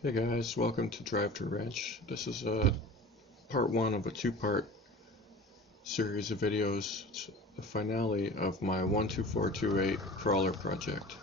Hey guys, welcome to Drive to Ranch. This is part one of a two-part series of videos. It's the finale of my 12428 crawler project.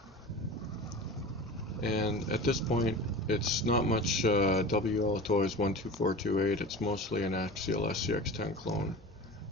And at this point, it's not much WLToys 12428, it's mostly an Axial SCX10 clone.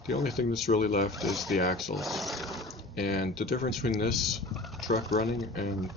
The only thing that's really left is the axles. And the difference between this truck running and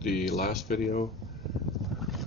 the last video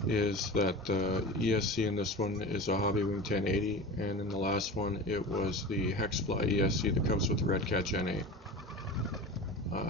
is that the ESC in this one is a Hobbywing 1080, and in the last one it was the Hexfly ESC that comes with the Red Cat Gen 8.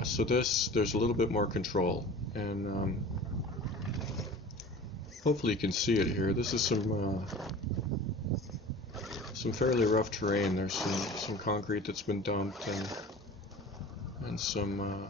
So there's a little bit more control, and hopefully you can see it here. This is some fairly rough terrain. There's some concrete that's been dumped, and some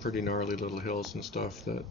pretty gnarly little hills and stuff that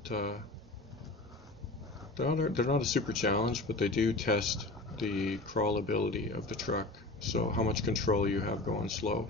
they're not a super challenge, but they do test the crawlability of the truck, so how much control you have going slow.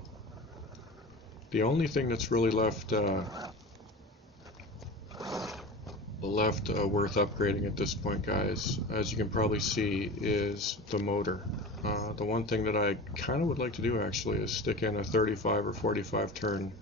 The only thing that's really left worth upgrading at this point, guys, as you can probably see, is the motor. The one thing that I kind of would like to do actually is stick in a 35 or 45 turn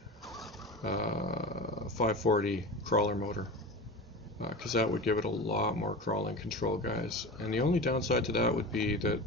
540 crawler motor, because that would give it a lot more crawling control, guys. And the only downside to that would be that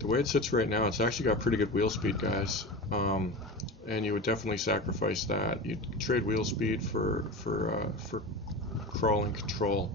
the way it sits right now, it's actually got pretty good wheel speed, guys, and you would definitely sacrifice that. You'd trade wheel speed for crawling control.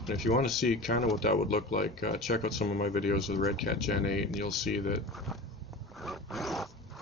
And if you want to see kind of what that would look like, check out some of my videos of the Red Cat Gen 8, and you'll see that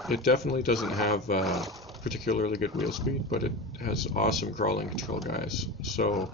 it definitely doesn't have particularly good wheel speed, but it has awesome crawling control, guys. So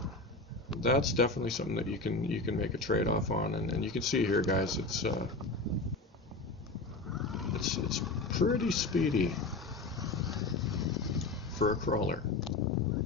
that's definitely something that you can make a trade-off on, and you can see here, guys, it's pretty speedy for a crawler,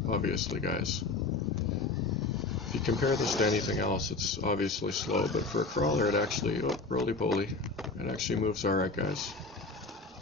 obviously, guys. If you compare this to anything else, it's obviously slow, but for a crawler, it actually, roly-poly, it actually moves alright, guys.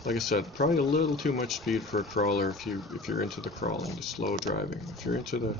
Like I said, probably a little too much speed for a crawler if you're into the crawling, the slow driving. If you're into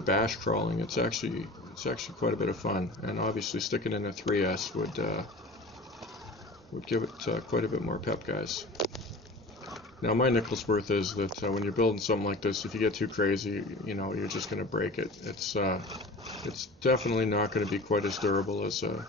bash crawling, it's actually quite a bit of fun, and obviously sticking in a 3S would give it quite a bit more pep, guys. Now my nickel's worth is that when you're building something like this, if you get too crazy, you know, you're just going to break it. It's definitely not going to be quite as durable as a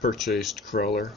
purchased crawler.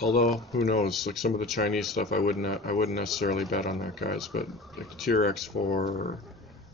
Although, who knows, like some of the Chinese stuff, I wouldn't necessarily bet on that, guys, but like the TRX4 or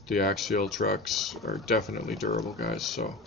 the Axial trucks are definitely durable, guys. So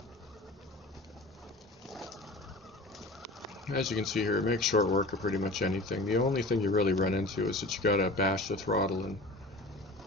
as you can see here, it makes short work of pretty much anything. The only thing you really run into is that you gotta bash the throttle and,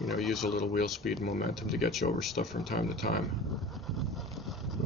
you know, use a little wheel speed and momentum to get you over stuff from time to time.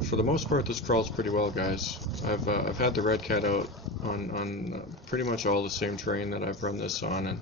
For the most part, this crawls pretty well, guys. I've had the Red Cat out on pretty much all the same terrain that I've run this on,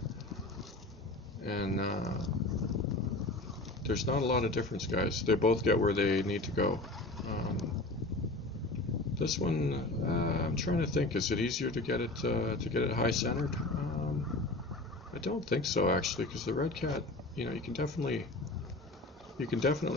and there's not a lot of difference, guys. They both get where they need to go. This one, I'm trying to think, is it easier to get it high centered? I don't think so, actually, because the Red Cat, you know, you can definitely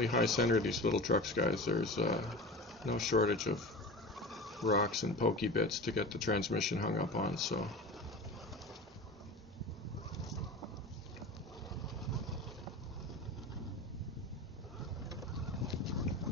high center these little trucks, guys. There's no shortage of rocks and pokey bits to get the transmission hung up on, so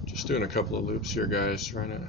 just doing a couple of loops here, guys, trying to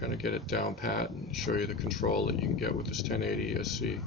kind of get it down pat and show you the control that you can get with this 1080 ESC.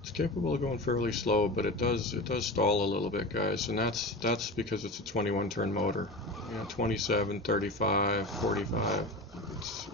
It's capable of going fairly slow, but it does stall a little bit, guys, and that's because it's a 21 turn motor. You know, 27, 35, 45,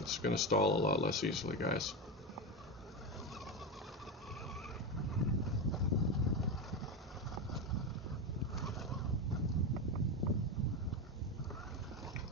it's going to stall a lot less easily, guys.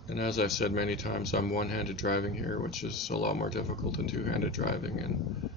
And as I've said many times, I'm one-handed driving here, which is a lot more difficult than two-handed driving, and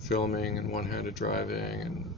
filming and one-handed driving and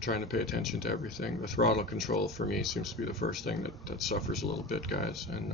trying to pay attention to everything. The throttle control for me seems to be the first thing that suffers a little bit, guys. And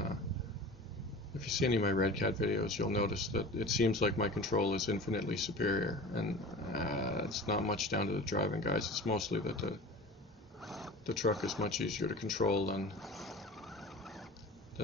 if you see any of my Red Cat videos, you'll notice that it seems like my control is infinitely superior, and it's not much down to the driving, guys. It's mostly that the truck is much easier to control than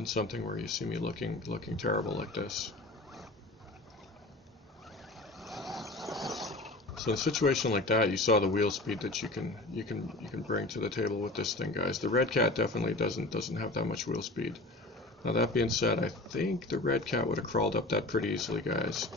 something where you see me looking terrible like this. So in a situation like that, you saw the wheel speed that you can bring to the table with this thing, guys. The Red Cat definitely doesn't have that much wheel speed. Now that being said, I think the Red Cat would have crawled up that pretty easily, guys.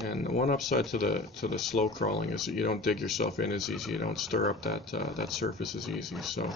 And the one upside to the slow crawling is that you don't dig yourself in as easy. You don't stir up that surface as easy. So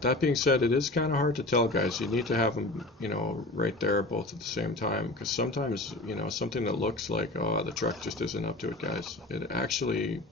that being said, it is kind of hard to tell, guys. You need to have them, you know, right there both at the same time, because sometimes, you know, something that looks like, oh, the truck just isn't up to it, guys. It's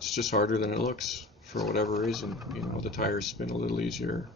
just harder than it looks for whatever reason. You know, the tires spin a little easier.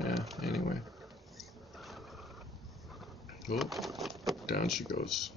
Yeah, anyway. Oh, down she goes.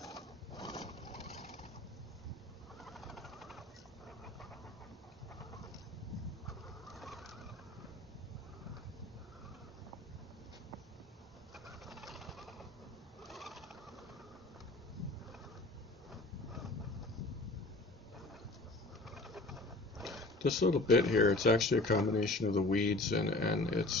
This little bit here, it's actually a combination of the weeds and it's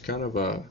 kind of a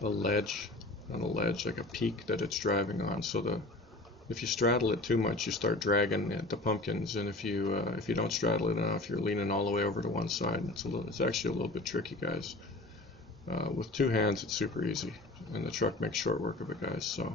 ledge, not a ledge, like a peak that it's driving on. So if you straddle it too much, you start dragging at the pumpkins, and if you don't straddle it enough, you're leaning all the way over to one side. And it's actually a little bit tricky, guys. With two hands, it's super easy, and the truck makes short work of it, guys. So.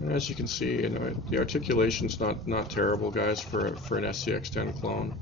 And as you can see, you know, the articulation's not terrible, guys, for an SCX10 clone.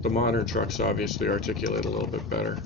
The modern trucks obviously articulate a little bit better.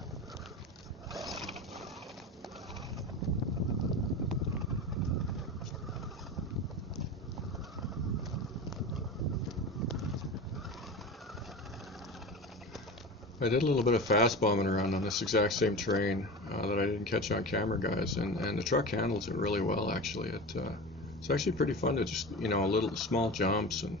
I did a little bit of fast bombing around on this exact same terrain that I didn't catch on camera, guys, and the truck handles it really well, actually. It's actually pretty fun to just, you know, little small jumps and,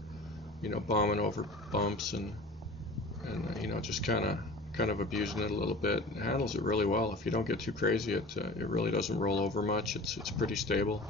you know, bombing over bumps and you know, just kind of abusing it a little bit. It handles it really well. If you don't get too crazy, it really doesn't roll over much. It's pretty stable.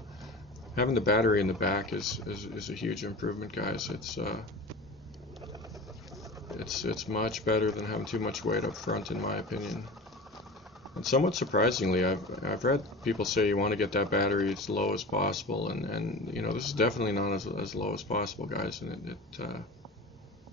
Having the battery in the back is a huge improvement, guys. It's much better than having too much weight up front, in my opinion. And somewhat surprisingly, I've read people say you want to get that battery as low as possible, and you know, this is definitely not as low as possible, guys. And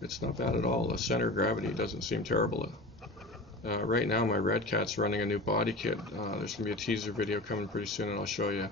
it's not bad at all. The center of gravity doesn't seem terrible. Right now, my Red Cat's running a new body kit. There's gonna be a teaser video coming pretty soon, and I'll show you.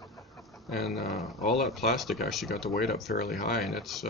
And all that plastic actually got the weight up fairly high, and it's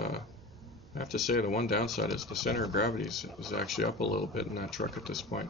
I have to say, the one downside is the center of gravity is actually up a little bit in that truck at this point.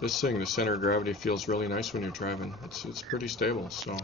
This thing, the center of gravity feels really nice when you're driving. It's pretty stable. So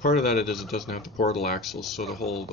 part of that it doesn't have the portal axles, so the whole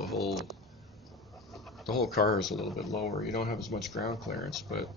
car is a little bit lower. You don't have as much ground clearance, but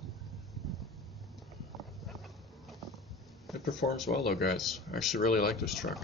it performs well though, guys. I actually really like this truck.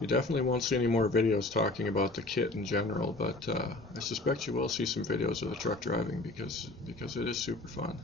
You definitely won't see any more videos talking about the kit in general, but I suspect you will see some videos of the truck driving because it is super fun.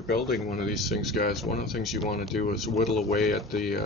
you're building one of these things, guys, one of the things you want to do is whittle away at the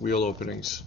wheel openings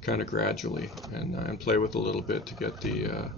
kind of gradually, and play with a little bit to get the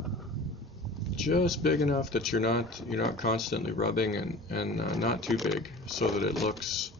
just big enough that you're not constantly rubbing, and not too big, so that it looks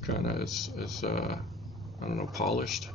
kind of as I don't know, polished,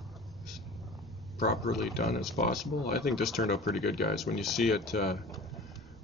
properly done as possible. I think this turned out pretty good, guys. When you see it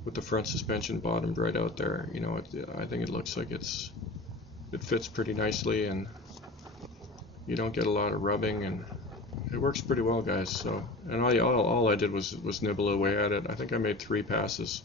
with the front suspension bottomed right out there, you know, I think it looks like it fits pretty nicely, and you don't get a lot of rubbing, and it works pretty well, guys. So, and all I did was nibble away at it. I think I made 3 passes.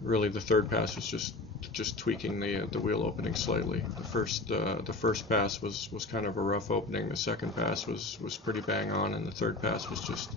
Really, the third pass was just tweaking the wheel opening slightly. The first pass was kind of a rough opening. The second pass was pretty bang on, and the third pass was just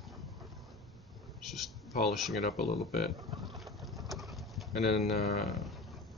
polishing it up a little bit. And then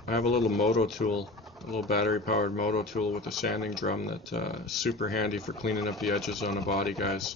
I have a little moto tool, a little battery powered moto tool with a sanding drum that is super handy for cleaning up the edges on the body, guys.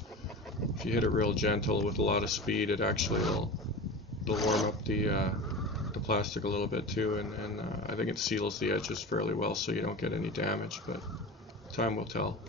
If you hit it real gentle with a lot of speed, it actually will warm up the plastic a little bit too, and I think it seals the edges fairly well, so you don't get any damage, but time will tell.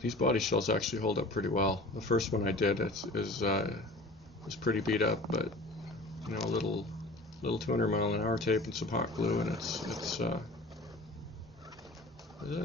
These body shells actually hold up pretty well. The first one I did was pretty beat up, but you know, a little 200-mile-an-hour tape and some hot glue, and it's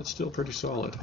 still pretty solid.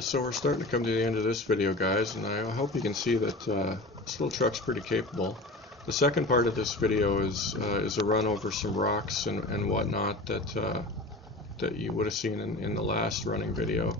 So we're starting to come to the end of this video, guys, and I hope you can see that this little truck's pretty capable. The second part of this video is a run over some rocks and whatnot that you would have seen in the last running video,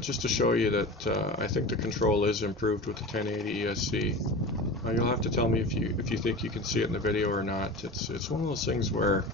just to show you that I think the control is improved with the 1080 ESC. You'll have to tell me if you think you can see it in the video or not. It's one of those things where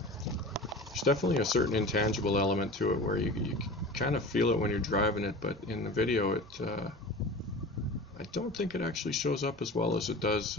there's definitely a certain intangible element to it where you kind of feel it when you're driving it, but in the video I don't think it actually shows up as well as it does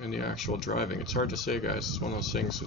in the actual driving. It's hard to say, guys. It's one of those things.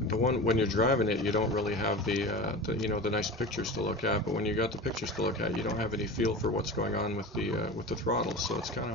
The one when you're driving it, you don't really have the nice pictures to look at, but when you got the pictures to look at, you don't have any feel for what's going on with the throttle. So it's kind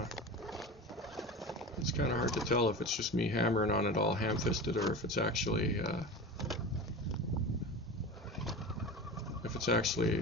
of hard to tell if it's just me hammering on it all ham-fisted, or if it's actually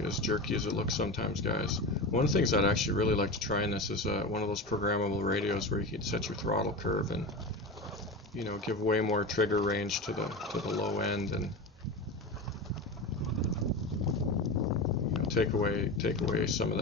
as jerky as it looks sometimes, guys. One of the things I'd actually really like to try in this is one of those programmable radios where you can set your throttle curve and, you know, give way more trigger range to the low end, and you know, take away some of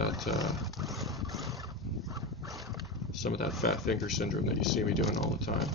that fat finger syndrome that you see me doing all the time.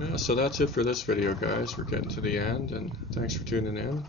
Yeah, so that's it for this video, guys. We're getting to the end, and thanks for tuning in.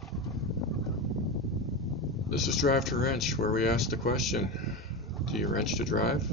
This is Drive to Wrench, where we ask the question, do you wrench to drive,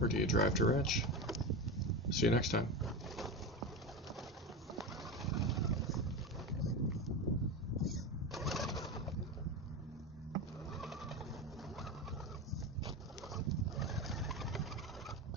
or do you drive to wrench? See you next time.